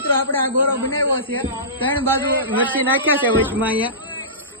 મિત્રો આપણે આ ગોળો બનાવ્યો છે, ત્રણ બાજુ મરચી નાખ્યા છે વચમાં અહીંયા.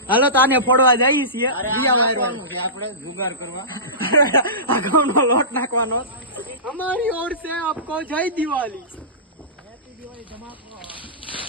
હાલો તો આને ફોડવા જઈએ છીએ. આપણે જુગાર કરવા આ ઘઉંનો લોટ નાખવાનો. અમારી ઓર છે આપકો જય દિવાળી.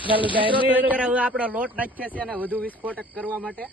ચાલો અત્યારે આપણે લોટ નાખ્યા છે અને વધુ વિસ્ફોટક કરવા માટે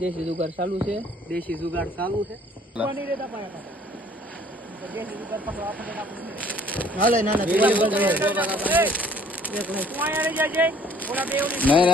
દેશી જુગાર ચાલુ છે. હાલો ના નહીં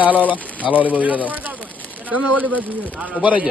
હાલો ઓલી બાજુ તમે ઓલી બાજુ ઉપર જ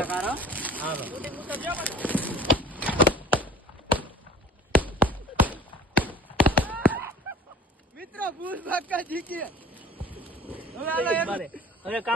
મિત્રો ભૂલ ભાગકા જીકી.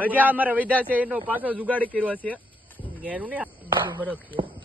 હજી અમારા વિધા છે એનો પાછો જુગાડ કર્યો છે. ઘેરું ને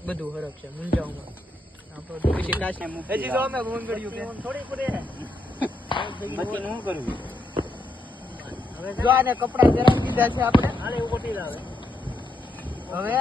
બધું હરખ છે મુંજાઓમાં. હજી તો અમે ભૂંગળ્યું થોડી પડે. જો આને કપડા જરા કીધા છે આપણે. હવે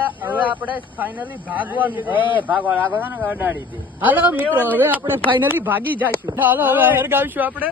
આપણે ફાઇનલી ભાગવાનું. હાલો મિત્રો હવે આપણે ફાઇનલી ભાગી જઈશું. હાલો હવે હરગાવશું આપણે.